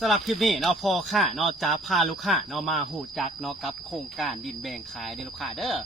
สำหรับคลิปนี้เนาะพอค่ะเนาะจะพาลูกค้าเนาะมาหูจักเนาะกับโครงการดินแบ่งขายเด้อลูกค้าเด้อ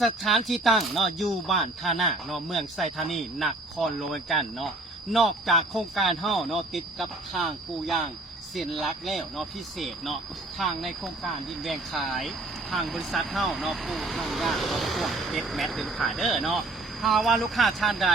สถานที่ตั้งเนาะอยู่บ้านท่านาเนาะเมืองไซธานีนครหลวงกันเนาะนอกจากโครงการเฮาเนาะติดกับทางปูย่างเส้นลักแล้วเนาะพิเศษเนาะทางในโครงการดินแบ่งขายทางบริษัทเฮาเนาะปูทางย่างเนาะพวกเก็ตแมทเด้อลูกค้าเด้อเนาะถ้าว่าลูกค้าท่านใด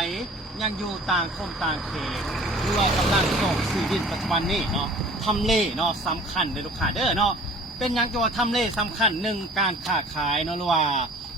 ยังอยู่ต่างคมต่างเขตหรือว่ากำลังส่งซื้อดินปัจจุบันนี้เนาะทำเลเนาะสำคัญเลยลูกค้าเด้อเนาะเป็นยังจะว่าทำเลสำคัญหนึ่งการค้าขายเนาะหรือว่า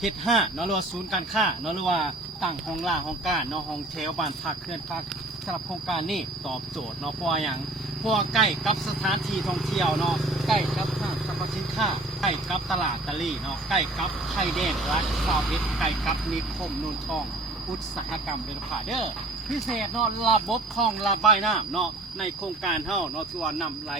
เฮ็ดห้าเนาะหรือว่าศูนย์การค้าเนาะหรือว่าตั้งห้องล่าห้องการเนาะห้องเทลบ้านพักเคลื่อนพักสำหรับโครงการนี้ตอบโจทย์เนาะเพราะอย่างเพราะใกล้กับสถานที่ท่องเที่ยวเนาะใกล้กับห้างสรรพสินค้าใกล้กับตลาดตะลี่เนาะใกล้กับไทยแดนรัฐซาวเอสใกล้กับนิคมนูนทองอุตสาหกรรมเด้อลูกค้าเด้อพิเศษเนาะระบบคลองระบายน้ำเนาะในโครงการเฮาเนาะที่ว่านำไหล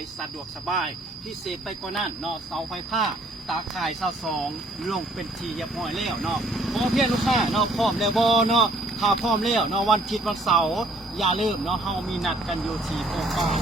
สะดวกสบายพิเศษไปกว่านั้นเนาะเสาไฟฟ้าตาข่ายเสาสองลงเป็นทีเรียบร้อยแล้วเนาะพอเพียงลูกค้าเนาะพร้อมแล้วบ่เนาะถ้าพร้อมแล้วเนาะวันอาทิตย์วันเสาร์อย่าลืมเนาะเฮามีนัดกันอยู่ที่โครงการ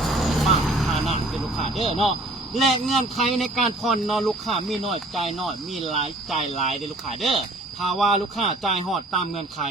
บ้านท่านาเป็นลูกค้าเด้อเนาะและเงื่อนไขในการผ่อนเนาะลูกค้ามีน้อยจ่ายน้อยมีหลายจ่ายหลายเด้อลูกค้าเด้อถ้าว่าลูกค้าจ่ายฮอดตามเงื่อนไข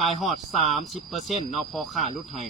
จ่ายฮอด 30% เนาะพอค่าลดให้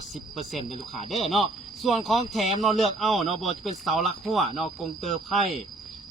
10%ในลูกค้าเด้อเนาะส่วนของแถมเนาะเลือกเอาเนาะบ่จะเป็นเสาหลักหัวเนาะกงเตอร์ไพ่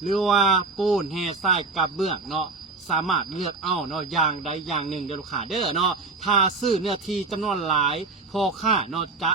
หรือว่าปูนแห่ทรายกับเบื้องเนาะสามารถเลือกเอาเนาะอย่างใดอย่างหนึ่งเด้อลูกค้าเด้อเนาะถ้าซื้อเนื้อที่จำนวนหลายพอค่าเนาะจะ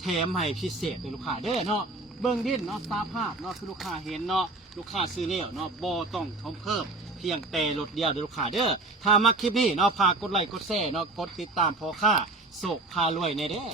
แถมให้พิเศษเด้อลูกค้าเด้อเนาะเบื้องดินเนาะสภาพเนาะคือลูกค้าเห็นเนาะลูกค้าซื้อแล้วเนาะบ่ต้องเพิ่มเพียงแต่รถเดียวเด้อลูกค้าเด้อถ้ามักคลิปนี้เนาะฝากกดไลค์กดแชร์เนาะกดติดตามพอค่าโศกพารวยในเด้อ